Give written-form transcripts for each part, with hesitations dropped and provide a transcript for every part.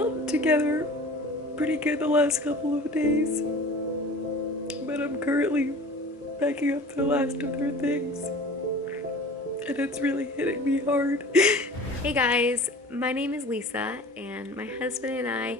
felt together pretty good the last couple of days, but I'm currently backing up to the last of their things, and it's really hitting me hard. Hey guys, my name is Lisa, and my husband and I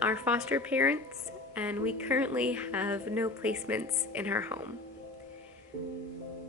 are foster parents, and we currently have no placements in our home.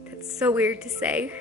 That's so weird to say,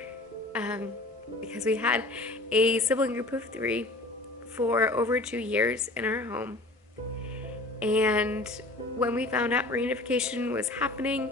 because we had a sibling group of 3 for over 2 years in our home. And when we found out reunification was happening,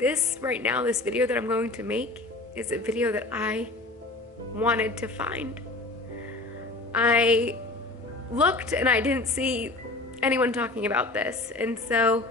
this video that I'm going to make is a video that I wanted to find. I looked and I didn't see anyone talking about this, and so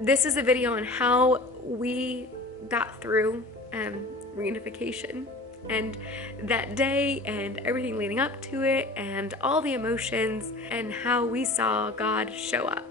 this is a video on how we got through reunification and that day and everything leading up to it and all the emotions and how we saw God show up.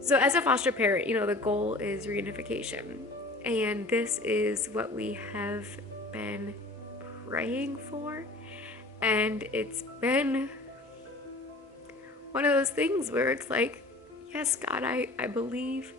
So as a foster parent, the goal is reunification, and this is what we have been praying for, and it's been one of those things where it's like, yes, God, I believe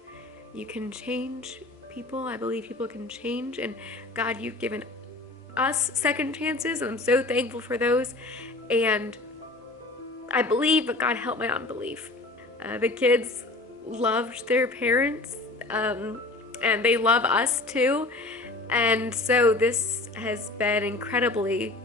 you can change people. I believe people can change, and God, you've given us second chances, and I'm so thankful for those, and I believe, but God, help my unbelief. The kids loved their parents, and they love us too. And so this has been incredibly,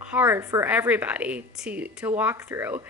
hard for everybody to walk through.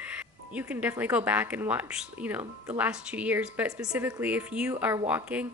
You can definitely go back and watch, the last 2 years, but specifically if you are walking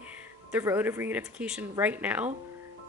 the road of reunification right now,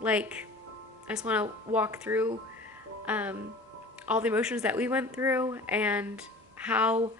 I just want to walk through all the emotions that we went through and how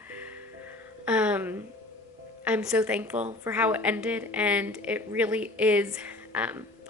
I'm so thankful for how it ended, and it really is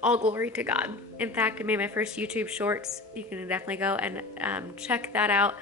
all glory to God. In fact, I made my first YouTube shorts. You can definitely go and check that out,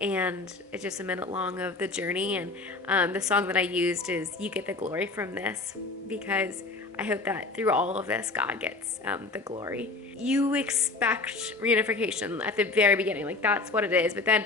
and it's just a minute long of the journey, and the song that I used is "You Get the Glory from This," because I hope that through all of this, God gets the glory. You expect reunification at the very beginning, that's what it is, but then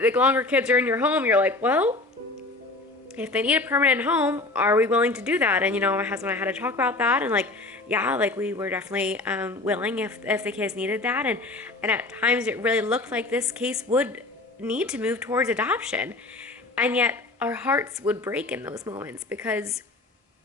the longer kids are in your home, you're like, well, if they need a permanent home, are we willing to do that? And my husband and I had to talk about that, and we were definitely willing if the kids needed that, and at times it really looked like this case would need to move towards adoption, and yet our hearts would break in those moments because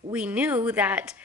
we knew that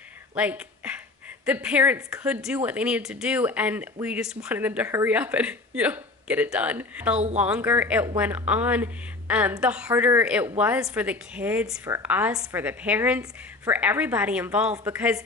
the parents could do what they needed to do, and we just wanted them to hurry up and get it done. The longer it went on, the harder it was for the kids, for us, for the parents, for everybody involved, because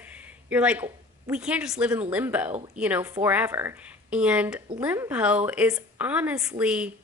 you're like, we can't just live in limbo, forever. And limbo is honestly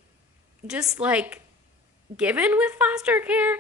just given with foster care.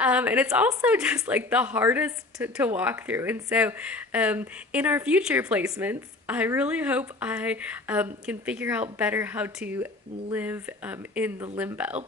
And it's also just the hardest to walk through. And so in our future placements, I really hope I can figure out better how to live in the limbo.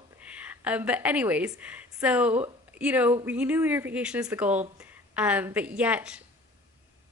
But anyways, so, we knew reunification is the goal, but yet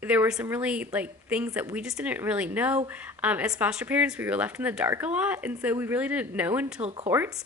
there were some really things that we just didn't really know. As foster parents, we were left in the dark a lot, and so we really didn't know until courts.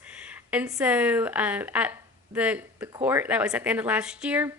And so at the court that was at the end of last year,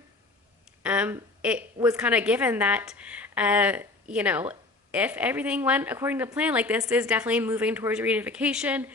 it was kind of given that, if everything went according to plan, this is definitely moving towards reunification.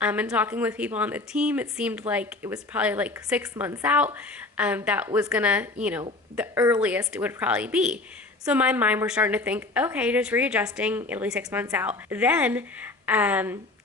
And talking with people on the team, it seemed like it was probably 6 months out. That was gonna, the earliest it would probably be. So my mind was starting to think, okay, just readjusting, it'll be 6 months out. Then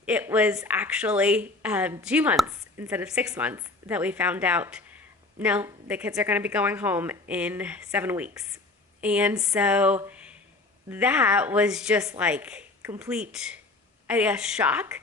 it was actually 2 months instead of 6 months that we found out, no, the kids are gonna be going home in 7 weeks. And so that was just complete, I guess, shock.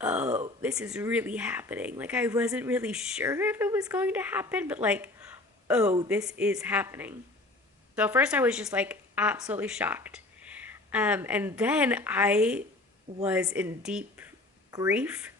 Oh, this is really happening. I wasn't really sure if it was going to happen, but oh, this is happening. So at first I was just absolutely shocked. And then I was in deep grief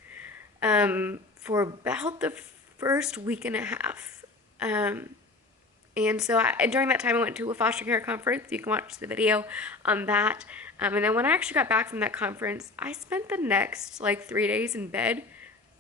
for about the first week and a half. And so during that time I went to a foster care conference. You can watch the video on that. And then when I actually got back from that conference, I spent the next like 3 days in bed.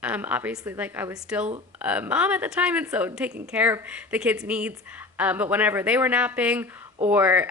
Obviously, like I was still a mom at the time, and so taking care of the kids' needs. But whenever they were napping, or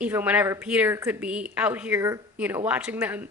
even whenever Peter could be out here, watching them,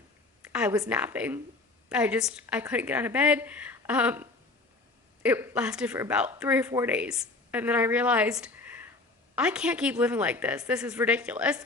I was napping. I couldn't get out of bed. It lasted for about 3 or 4 days. And then I realized I can't keep living like this. This is ridiculous.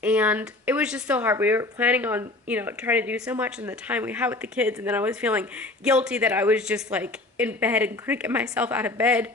And it was just so hard. We were planning on, trying to do so much in the time we had with the kids. And then I was feeling guilty that I was just like in bed and couldn't get myself out of bed.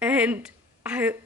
And it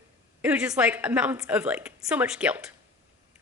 was just like amounts of like so much guilt.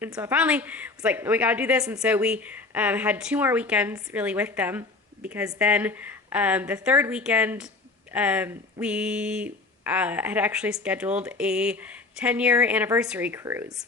And so I finally was like, no, we gotta do this. And so we had 2 more weekends really with them, because then the third weekend we had actually scheduled a 10-year anniversary cruise.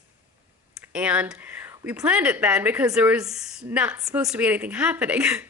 And we planned it then because there was not supposed to be anything happening. It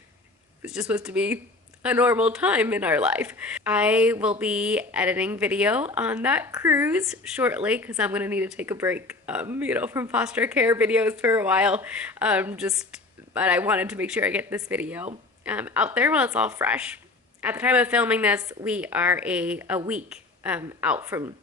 was just supposed to be a normal time in our life. I will be editing video on that cruise shortly, because I'm gonna need to take a break, from foster care videos for a while. But I wanted to make sure I get this video out there while it's all fresh. At the time of filming this, we are a week out from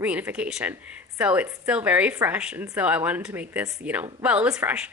reunification. So it's still very fresh, and so I wanted to make this, well, it was fresh.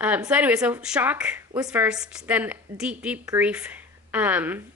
So anyway, so shock was first, then deep grief. And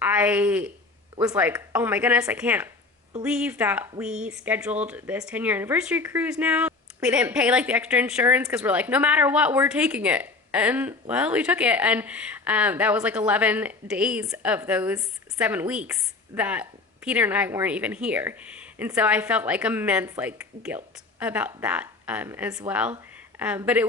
I was like, oh my goodness, I can't believe that we scheduled this 10-year anniversary cruise now. We didn't pay like the extra insurance because we're like, no matter what, we're taking it. And well, we took it. And that was like 11 days of those 7 weeks that Peter and I weren't even here. And so I felt like immense like guilt about that as well. But it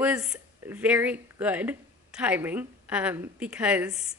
was very good timing because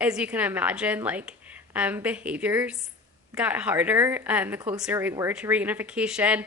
as you can imagine, like behaviors got harder the closer we were to reunification,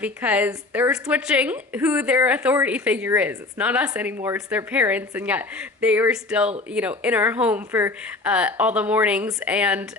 because they're switching who their authority figure is. It's not us anymore, it's their parents, and yet they were still, in our home for all the mornings and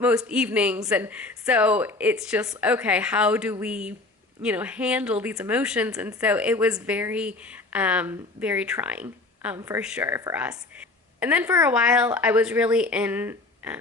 most evenings. And so it's just, okay, how do we handle these emotions? And so it was very, very trying, for sure, for us. And then for a while, I was really in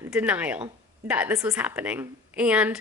denial that this was happening. And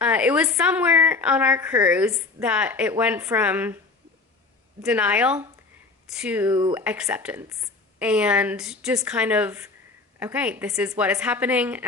it was somewhere on our cruise that it went from denial to acceptance, and just kind of, okay, this is what is happening.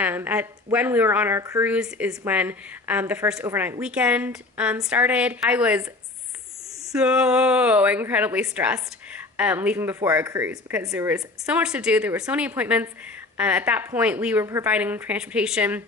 When we were on our cruise is when the first overnight weekend started. I was so incredibly stressed leaving before our cruise, because there was so much to do. There were so many appointments. At that point, we were providing transportation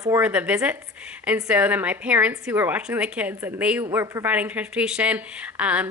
for the visits, and so then my parents who were watching the kids, and they were providing transportation,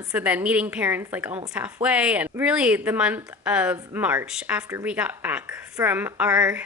so then meeting parents like almost halfway. And really the month of March, after we got back from our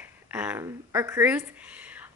cruise,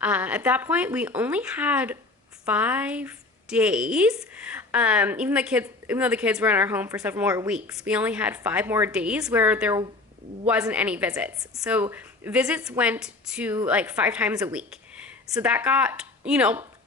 at that point we only had 5 days. Even though the kids were in our home for several more weeks, we only had 5 more days where there wasn't any visits. So visits went to like 5 times a week. So that got,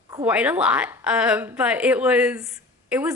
quite a lot, but it was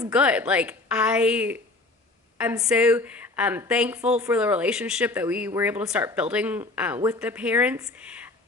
good. Like I'm so thankful for the relationship that we were able to start building with the parents.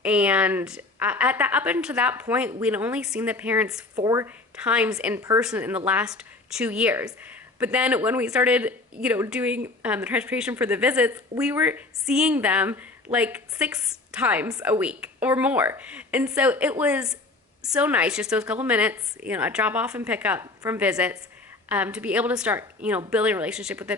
And up until that point, we'd only seen the parents 4 times in person in the last 2 years. But then when we started, doing the transportation for the visits, we were seeing them like 6 times a week or more. And so it was so nice, just those couple minutes, a drop off and pick up from visits, to be able to start, building a relationship with the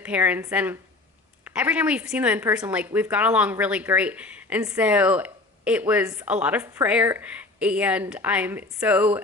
parents. And every time we've seen them in person, like we've got along really great. And so it was a lot of prayer, and I'm so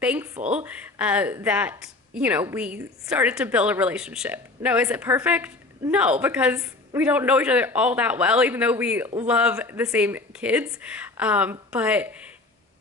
thankful that, we started to build a relationship. Now, is it perfect? No, because we don't know each other all that well, even though we love the same kids. But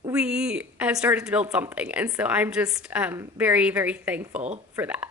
we have started to build something. And so I'm just very, very thankful for that.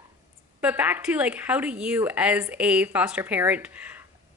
But back to like, how do you as a foster parent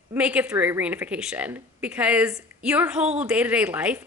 make it through reunification? Because your whole day-to-day life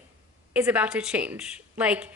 is about to change. Like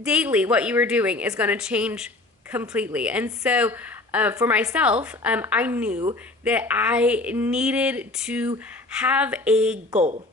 daily, what you were doing is going to change completely. And so for myself, I knew that I needed to have a goal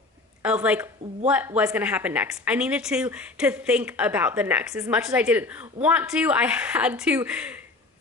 of like what was going to happen next. I needed to think about the next. As much as I didn't want to, I had to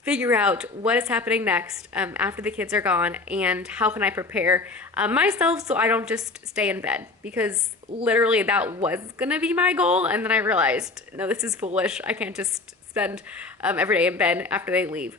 figure out what is happening next after the kids are gone, and how can I prepare myself so I don't just stay in bed, because literally that was gonna be my goal, and then I realized, no, this is foolish. I can't just spend every day in bed after they leave.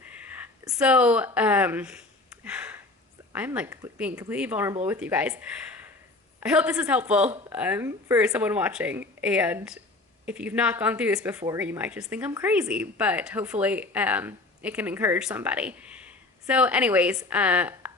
So I'm like being completely vulnerable with you guys. I hope this is helpful for someone watching, and if you've not gone through this before, you might just think I'm crazy, but hopefully it can encourage somebody. So anyways,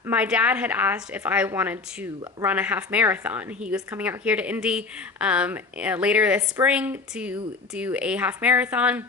my dad had asked if I wanted to run a half marathon. He was coming out here to Indy later this spring to do a half marathon,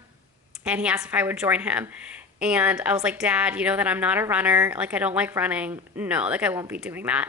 and he asked if I would join him. And I was like, Dad, you know that I'm not a runner. Like, I don't like running. No, like I won't be doing that.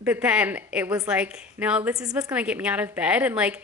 But then it was like, no, this is what's going to get me out of bed. And like,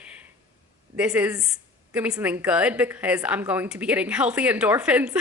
this is going to be something good, because I'm going to be getting healthy endorphins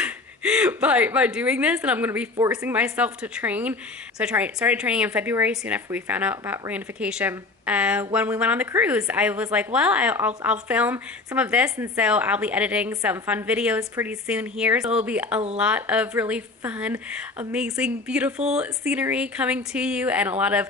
by doing this, and I'm going to be forcing myself to train. So I started training in February, soon after we found out about reunification. When we went on the cruise, I was like, well, I'll film some of this, and so I'll be editing some fun videos pretty soon here. So it'll be a lot of really fun, amazing, beautiful scenery coming to you, and a lot of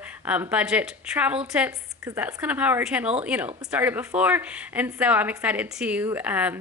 budget travel tips, because that's kind of how our channel, you know, started before. And so I'm excited to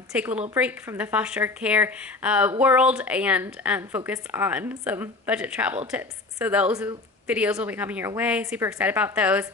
take a little break from the foster care world and focus on some budget travel tips. So those videos will be coming your way. Super excited about those.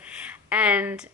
And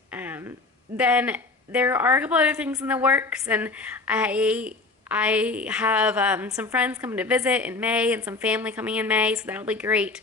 then there are a couple other things in the works, and I have some friends coming to visit in May, and some family coming in May, so that'll be great.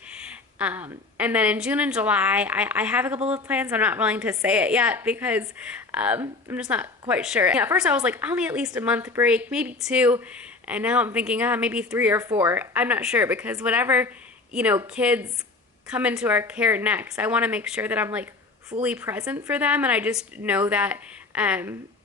And then in June and July, I have a couple of plans. I'm not willing to say it yet, because I'm just not quite sure. Yeah, at first I was like, I'll need at least a month break, maybe 2, and now I'm thinking, maybe 3 or 4. I'm not sure, because whenever, you know, kids come into our care next, I want to make sure that I'm like fully present for them. And I just know that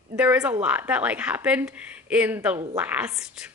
there was a lot that like happened in the last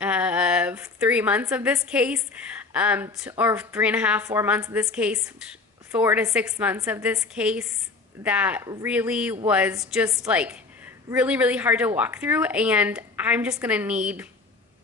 3 months of this case, or 3.5, 4 months of this case, 4 to 6 months of this case, that really was just like really, really hard to walk through. And I'm just gonna need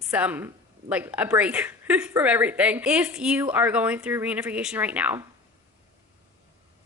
some, like, a break from everything. If you are going through reunification right now,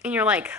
and you're like,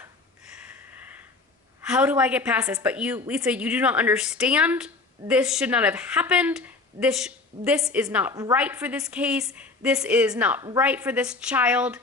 how do I get past this? But you, Lisa, you do not understand. This should not have happened. This is not right for this case. This is not right for this child.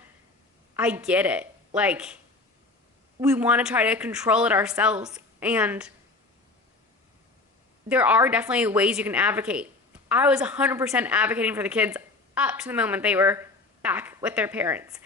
I get it. Like, we want to try to control it ourselves, and there are definitely ways you can advocate. I was 100% advocating for the kids up to the moment they were back with their parents.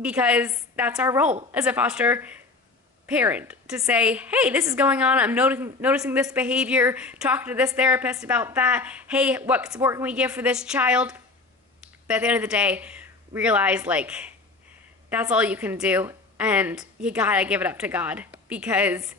Because that's our role as a foster parent, to say, hey, this is going on. I'm noticing this behavior. Talk to this therapist about that. Hey, what support can we give for this child? But at the end of the day, realize, like, that's all you can do. And you gotta give it up to God, because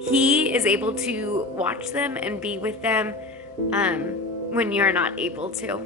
He is able to watch them and be with them when you're not able to.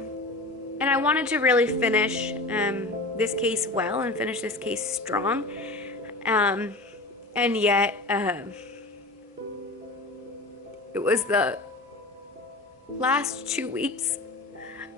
And I wanted to really finish this case well, and finish this case strong. And yet, it was the last 2 weeks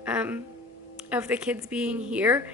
of the kids being here.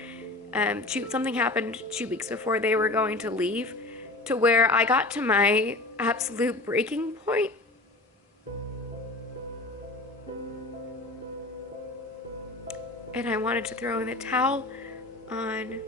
Something happened 2 weeks before they were going to leave, to where I got to my absolute breaking point. And I wanted to throw in the towel on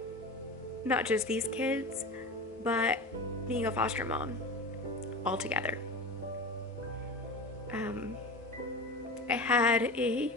not just these kids, but being a foster mom altogether. I had a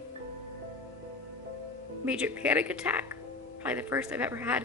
major panic attack, probably the first I've ever had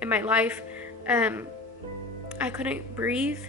in my life. I couldn't breathe.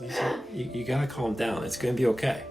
Lisa, you gotta calm down. It's gonna be okay.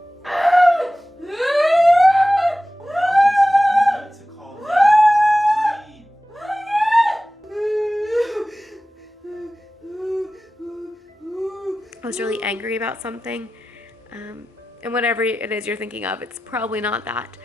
I was really angry about something. And whatever it is you're thinking of, it's probably not that.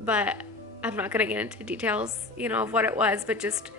But I'm not going to get into details, of what it was, but just,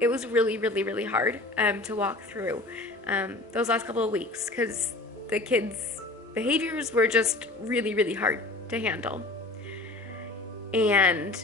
it was really, really, really hard to walk through those last couple of weeks, because the kids' behaviors were just really, really hard to handle. And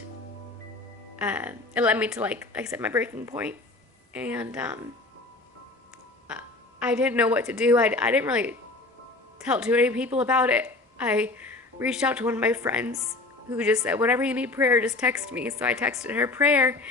it led me to, like I said, my breaking point. And I didn't know what to do. I didn't really tell too many people about it. I reached out to one of my friends who just said, whenever you need prayer, just text me. So I texted her prayer,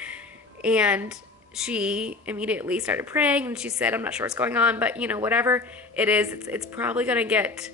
and she immediately started praying, and she said, I'm not sure what's going on, but whatever it is, it's probably gonna get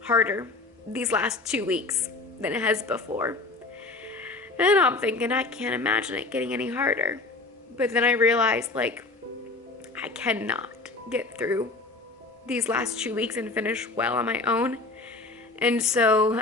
harder these last 2 weeks than it has before. And I'm thinking, I can't imagine it getting any harder. But then I realized, like, I cannot get through these last 2 weeks and finish well on my own. And so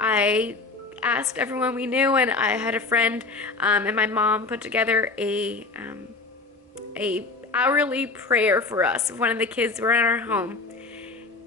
I asked everyone we knew, and I had a friend and my mom put together a hourly prayer for us. One of the kids were in our home,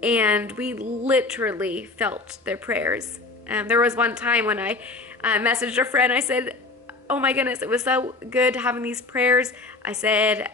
and we literally felt their prayers. There was one time when I messaged a friend. I said, oh my goodness, it was so good having these prayers. I said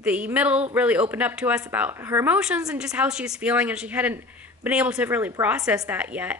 the middle really opened up to us about her emotions and just how she's feeling, and she hadn't been able to really process that yet.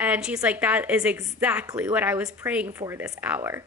And she's like, that is exactly what I was praying for this hour.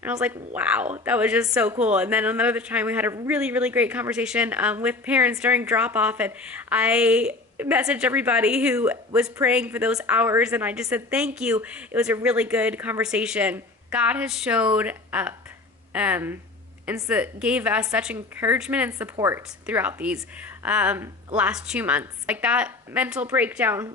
And I was like, wow, that was just so cool. And then another time we had a really, really great conversation with parents during drop-off, and I messaged everybody who was praying for those hours, and I just said thank you. It was a really good conversation. God has showed up and so gave us such encouragement and support throughout these last 2 months. Like, that mental breakdown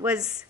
was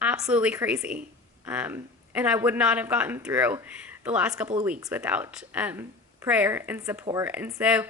absolutely crazy. And I would not have gotten through the last couple of weeks without prayer and support. And so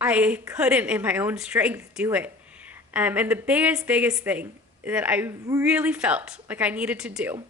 I couldn't in my own strength do it. And the biggest thing that I really felt like I needed to do,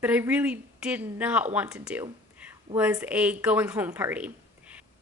but I really did not want to do, was a going home party.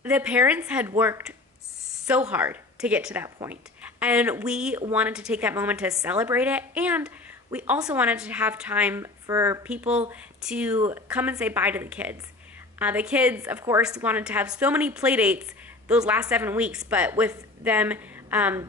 The parents had worked so hard to get to that point, and we wanted to take that moment to celebrate it, and we also wanted to have time for people to come and say bye to the kids. The kids, of course, wanted to have so many play dates those last 7 weeks, but with them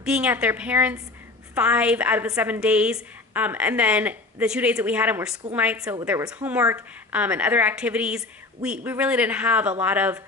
being at their parents' 5 out of the 7 days, and then the 2 days that we had them were school nights, so there was homework and other activities. We really didn't have a lot of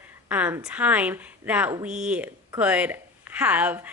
time that we could have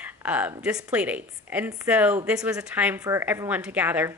just play dates. And so this was a time for everyone to gather,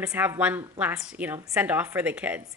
just have one last, send off for the kids.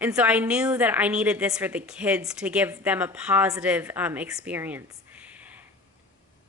And so I knew that I needed this for the kids to give them a positive experience.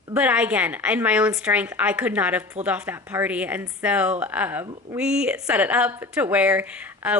But again, in my own strength, I could not have pulled off that party. And so we set it up to where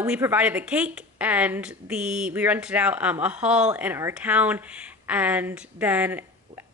we provided the cake, and we rented out a hall in our town, and then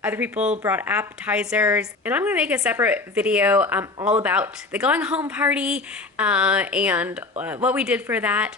other people brought appetizers. And I'm gonna make a separate video all about the going home party and what we did for that,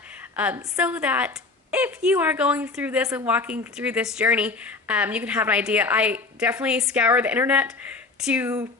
so that if you are going through this and walking through this journey, you can have an idea. I definitely scoured the internet to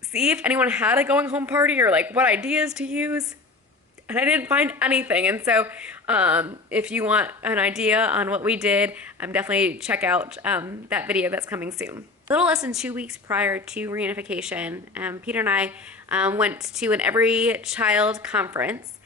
see if anyone had a going home party or like what ideas to use, and I didn't find anything. And so if you want an idea on what we did, definitely check out that video that's coming soon. A little less than 2 weeks prior to reunification, Peter and I went to an Every Child conference,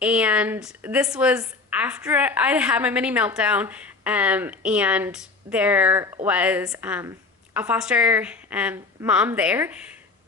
and this was after I had my mini meltdown, and there was a foster mom there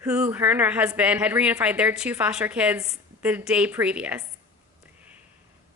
who, her and her husband had reunified their 2 foster kids the day previous.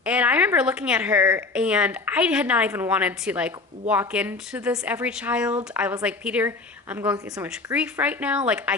And I remember looking at her, and I had not even wanted to like walk into this Every Child. I was like, Peter, I'm going through so much grief right now. Like, I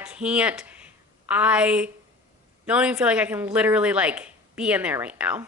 don't even feel like I can literally like be in there right now.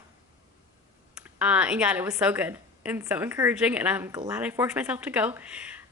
And yeah, it was so good and so encouraging, and I'm glad I forced myself to go.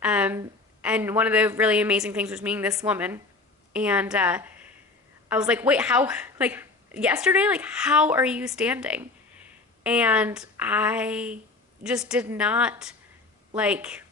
And one of the really amazing things was meeting this woman, and I was like, wait, how, like yesterday, like how are you standing? And I just did not like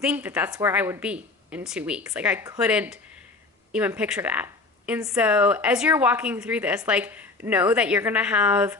think that that's where I would be in 2 weeks. Like, I couldn't even picture that. And so as you're walking through this, like, know that you're gonna have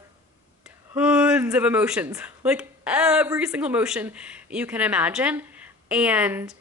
tons of emotions, like every single emotion you can imagine. And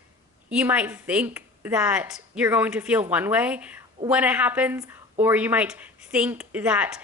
you might think that you're going to feel one way when it happens, or you might think that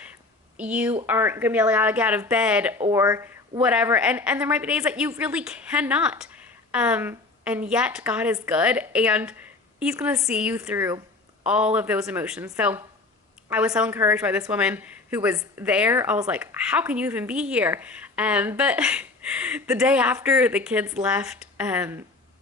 you aren't gonna be able to get out of bed or whatever. And there might be days that you really cannot. And yet God is good, and He's gonna see you through all of those emotions. So I was so encouraged by this woman who was there. I was like, how can you even be here? But the day after the kids left,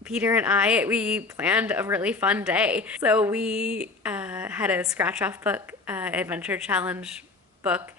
Peter and we planned a really fun day. So we had a scratch off book, adventure challenge book,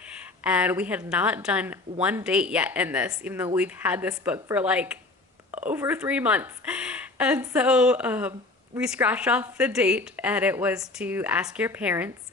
and we had not done one date yet in this, even though we've had this book for like over 3 months. And so we scratched off the date, and it was to ask your parents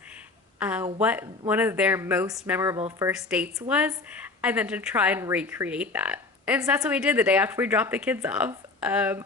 what one of their most memorable first dates was, and then to try and recreate that. And so that's what we did the day after we dropped the kids off.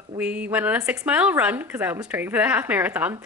We went on a 6-mile run because I was training for the half marathon.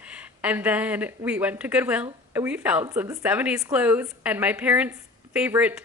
And then we went to Goodwill and we found some 70s clothes. And my parents' favorite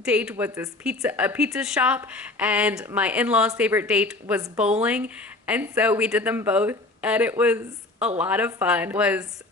date was this pizza shop. And my in-laws' favorite date was bowling. And so we did them both. And it was a lot of fun. It was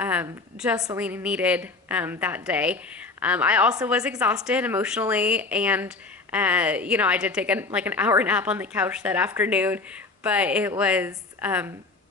just what we needed that day. I also was exhausted emotionally, and I did take an hour nap on the couch that afternoon, but it was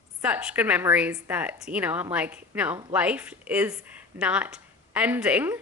such good memories that, I'm like, no, life is not ending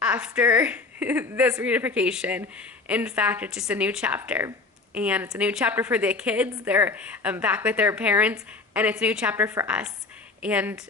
after this reunification. In fact, it's just a new chapter. And it's a new chapter for the kids. They're back with their parents, and it's a new chapter for us. And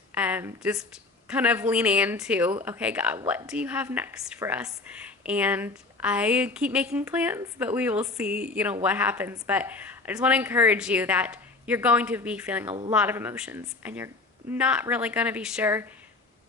just kind of leaning into, okay, God, what do you have next for us? And I keep making plans, but we will see, what happens. But I just want to encourage you that you're going to be feeling a lot of emotions, and you're not really going to be sure,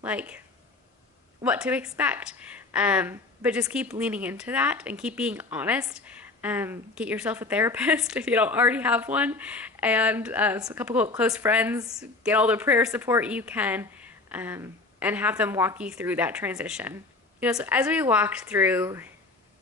what to expect. But just keep leaning into that and keep being honest. Get yourself a therapist if you don't already have one, and so a couple of close friends. Get all the prayer support you can, and have them walk you through that transition. So as we walked through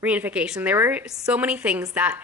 reunification, there were so many things that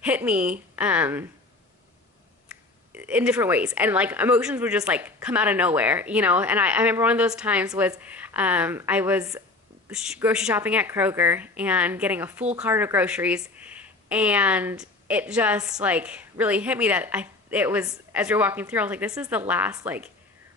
hit me in different ways, and emotions would just come out of nowhere, and I remember one of those times was I was grocery shopping at Kroger and getting a full cart of groceries, and it just really hit me that it was, as we were walking through, I was like, this is the last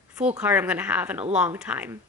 full cart I'm gonna have in a long time.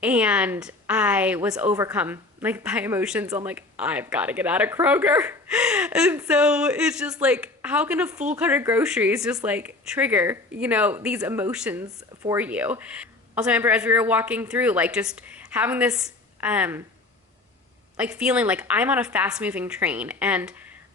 And I was overcome by emotions. I'm like, I've got to get out of Kroger. And so it's just how can a full cart of groceries just trigger, these emotions for you? Also, I remember as we were walking through, just having this, feeling like I'm on a fast moving train and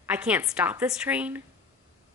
I can't stop this train.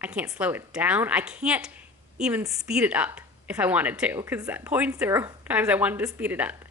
I can't slow it down. I can't even speed it up if I wanted to, because at points there were times I wanted to speed it up.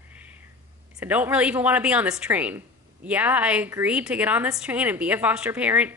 I said, don't really even want to be on this train. Yeah, I agreed to get on this train and be a foster parent,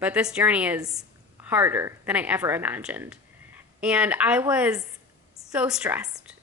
but this journey is harder than I ever imagined. And I was so stressed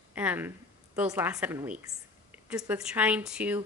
those last 7 weeks, just with trying to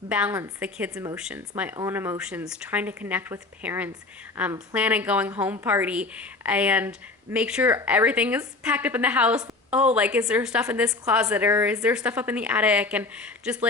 balance the kids' emotions, my own emotions, trying to connect with parents, plan a going home party, and make sure everything is packed up in the house. Oh, is there stuff in this closet, or is there stuff up in the attic? And just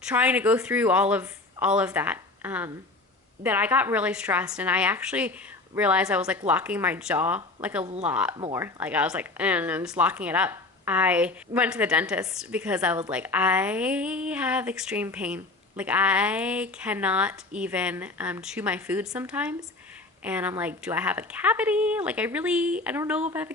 trying to go through all of that, that I got really stressed, and I actually realized I was locking my jaw a lot more. I was and just locking it up. I went to the dentist because I was I have extreme pain. I cannot even chew my food sometimes. And I'm do I have a cavity? I don't know if I have a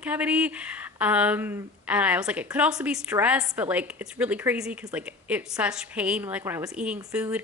cavity. And I was it could also be stress, but it's really crazy because it's such pain when I was eating food.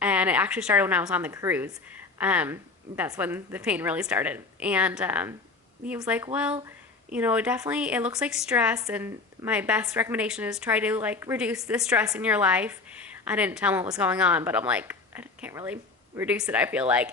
And it actually started when I was on the cruise. That's when the pain really started. And he was well, definitely it looks like stress, and my best recommendation is try to reduce the stress in your life. I didn't tell him what was going on, but I'm I can't really reduce it, I feel you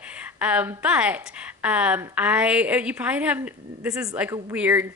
probably have, this is a weird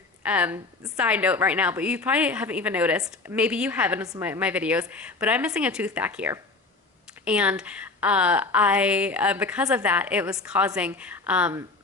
side note right now, but you probably haven't even noticed. Maybe you haven't in some of my videos, but I'm missing a tooth back here. And because of that, it was causing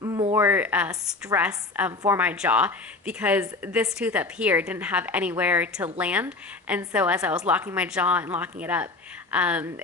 more stress for my jaw, because this tooth up here didn't have anywhere to land. And so as I was locking my jaw and locking it up,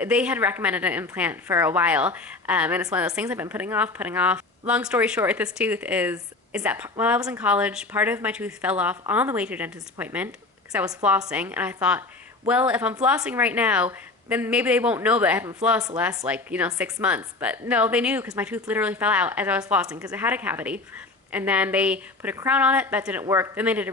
they had recommended an implant for a while. And it's one of those things I've been putting off. Long story short, this tooth is that while I was in college, part of my tooth fell off on the way to a dentist appointment because I was flossing. And I thought, well, if I'm flossing right now, then maybe they won't know that I haven't flossed the last 6 months. But no, they knew, because my tooth literally fell out as I was flossing because it had a cavity. And then they put a crown on it. That didn't work. Then they did a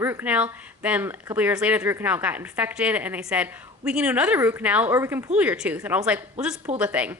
root canal. Then a couple years later, the root canal got infected, and they said, we can do another root canal or we can pull your tooth. And I was like, we'll just pull the thing.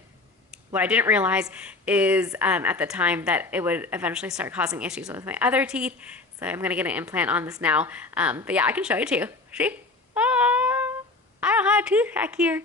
What I didn't realize is at the time that it would eventually start causing issues with my other teeth. So I'm going to get an implant on this now. But yeah, I can show you too. See? I don't have a tooth back here.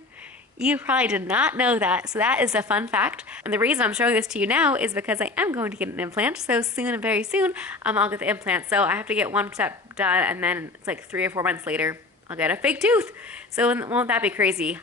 You probably did not know that, so that is a fun fact. And the reason I'm showing this to you now is because I am going to get an implant, so soon and very soon, I'll get the implant. So I have to get one step done, and then it's like 3 or 4 months later, I'll get a fake tooth. So won't that be crazy?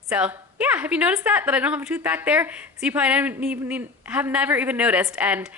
So yeah, have you noticed that I don't have a tooth back there? So you probably have never even noticed, and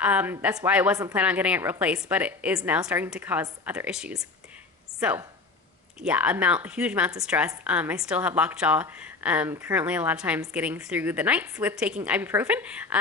that's why I wasn't planning on getting it replaced, but it is now starting to cause other issues. So yeah, huge amounts of stress. I still have lockjaw. Currently, a lot of times getting through the nights with taking ibuprofen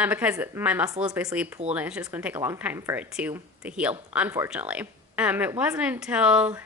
because my muscle is basically pulled, and it's just going to take a long time for it to heal, unfortunately. It wasn't until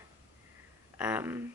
2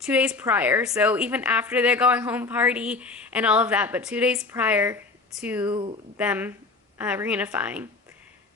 days prior, so even after their going home party and all of that, but 2 days prior to them reunifying,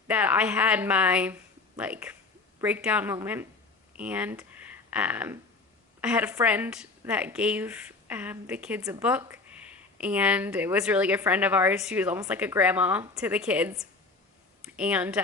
that I had my breakdown moment. And I had a friend that gave the kids a book, and it was a really good friend of ours. She was almost like a grandma to the kids. And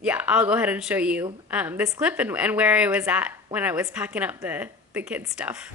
yeah, I'll go ahead and show you this clip and where I was at when I was packing up the kids' stuff.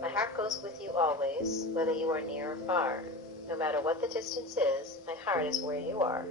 My heart goes with you always, whether you are near or far. No matter what the distance is, my heart is where you are.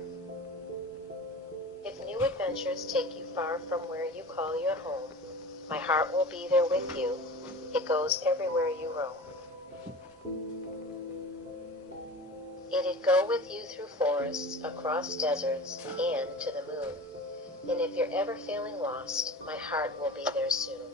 If new adventures take you far from where you call your home, my heart will be there with you. It goes everywhere you roam. It'd go with you through forests, across deserts, and to the moon. And if you're ever feeling lost, my heart will be there soon.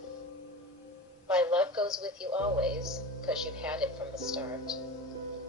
My love goes with you always, 'cause you've had it from the start.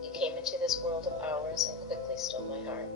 You came into this world of ours and quickly stole my heart.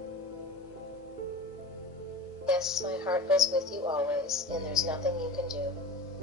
Yes, my heart goes with you always, and there's nothing you can do.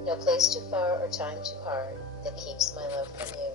No place too far or time too hard that keeps my love from you.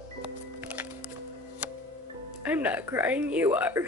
I'm not crying, you are.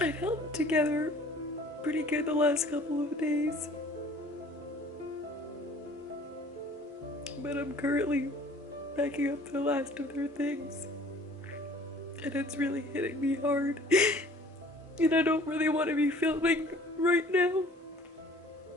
I held it together pretty good the last couple of days. But I'm currently packing up the last of their things. And it's really hitting me hard. And I don't really want to be filming right now.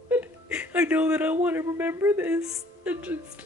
But I know that I want to remember this and just,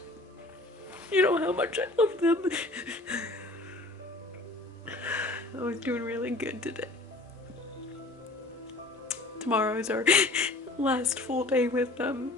how much I love them. I was doing really good today. Tomorrow is our last full day with them.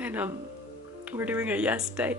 And we're doing a yes day.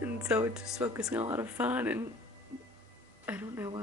And so it's just focusing on a lot of fun, and I don't know,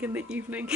in the evening,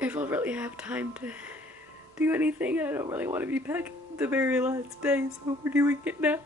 if I'll really have time to do anything. I don't really want to be packing the very last day, so we're doing it now.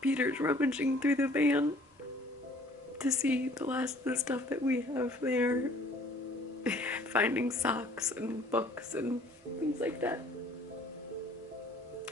Peter's rummaging through the van to see the last of the stuff that we have there. Finding socks and books and things like that.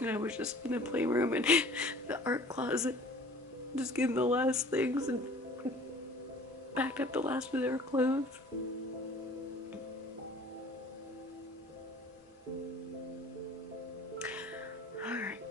And I was just in the playroom and the art closet, just getting the last things and packed up the last of their clothes. Alright,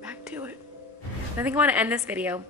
back to it. I think I want to end this video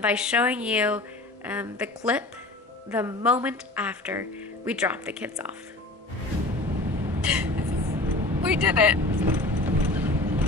by showing you the clip the moment after we dropped the kids off. We did it.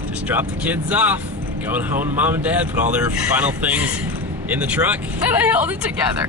Just dropped the kids off, going home to mom and dad, put all their final things in the truck. And I held it together.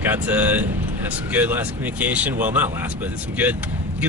Got to have some good last communication. Well, not last, but some good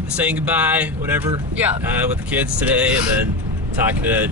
saying goodbye, whatever. Yeah. With the kids today, and then talking to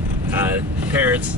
parents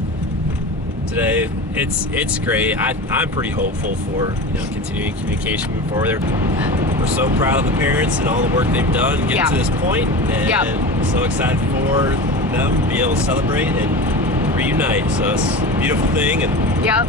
today. It's great. I'm pretty hopeful for continuing communication moving forward. We're so proud of the parents and all the work they've done getting to this point, and so excited for them to be able to celebrate and reunite. So it's a beautiful thing, and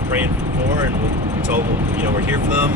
praying for, and we're told we're here for them.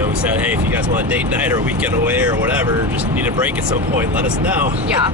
We said, hey, if you guys want a date night or a weekend away or whatever, just need a break at some point, let us know. Yeah.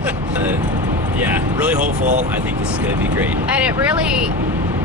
Yeah, really hopeful. I think this is going to be great. And it really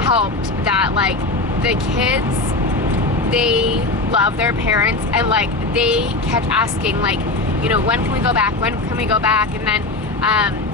helped that, like, the kids, they love their parents, and, like, they kept asking, like, when can we go back? When can we go back? And then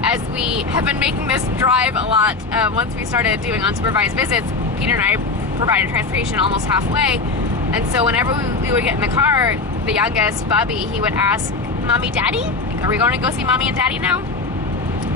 as we have been making this drive a lot, once we started doing unsupervised visits, Peter and I provided transportation almost halfway. And so whenever we would get in the car, the youngest, Bubby, he would ask, Mommy, Daddy? Like, are we going to go see Mommy and Daddy now?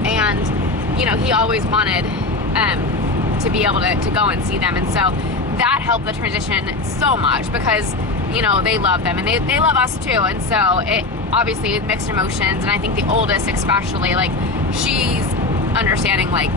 And, he always wanted to be able to go and see them. And so that helped the transition so much because, they love them and they love us too. And so it obviously with mixed emotions. And I think the oldest especially, like, she's understanding, like,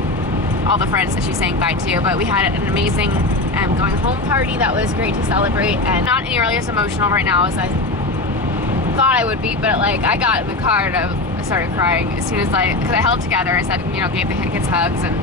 all the friends that she's saying bye to. But we had an amazing going home party that was great to celebrate, and not nearly as emotional right now as I thought I would be, but like I got in the car and I started crying as soon as because I held together and said, gave the kids hugs, and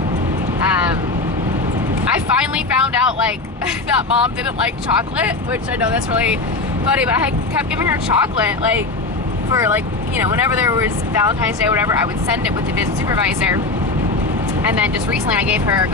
I finally found out like that mom didn't like chocolate, which I know that's really funny, but I kept giving her chocolate like for whenever there was Valentine's Day or whatever, I would send it with the visit supervisor. And then just recently I gave her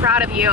proud of you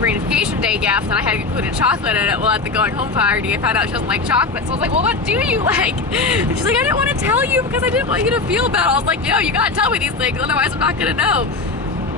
Reunification Day gift, and I had included chocolate in it. Well, at the going home party, I found out she doesn't like chocolate. So I was like, well, what do you like? And she's like, I didn't want to tell you because I didn't want you to feel bad. I was like, you gotta tell me these things, otherwise I'm not gonna know.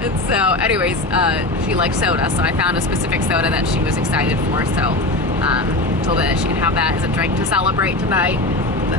And so anyways, she liked soda, so I found a specific soda that she was excited for. So told her that she can have that as a drink to celebrate tonight. So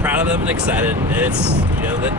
proud of them and excited. And it's that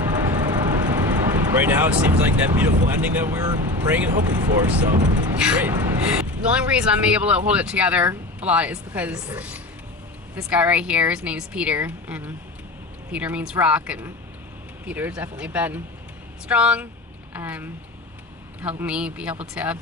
right now it seems like that beautiful ending that we were praying and hoping for. So great. The only reason I'm able to hold it together a lot is because this guy right here, his name's Peter, and Peter means rock, and Peter's definitely been strong, helping me be able to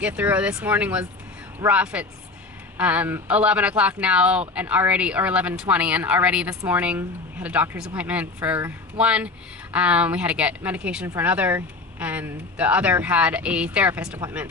get through. This morning was rough. It's 11 o'clock now, and already, or 11:20, and already this morning we had a doctor's appointment for one. We had to get medication for another, and the other had a therapist appointment.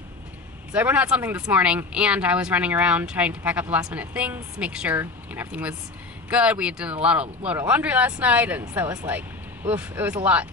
So everyone had something this morning, and I was running around trying to pack up the last minute things, make sure everything was good. We had done a load of laundry last night, and so it was like, oof, it was a lot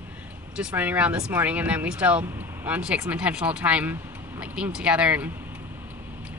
just running around this morning. And then we still wanted to take some intentional time, like being together, and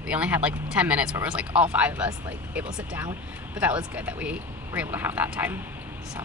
we only had like 10 minutes where it was like all 5 of us like able to sit down, but that was good that we were able to have that time. So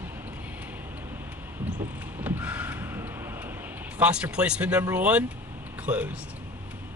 foster placement number 1 closed.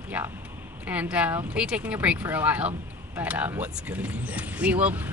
Yeah, and we'll be taking a break for a while, but what's gonna be next?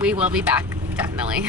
we will be back, definitely.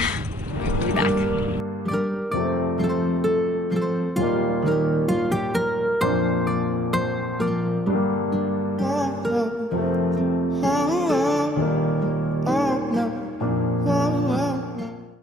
We will be back.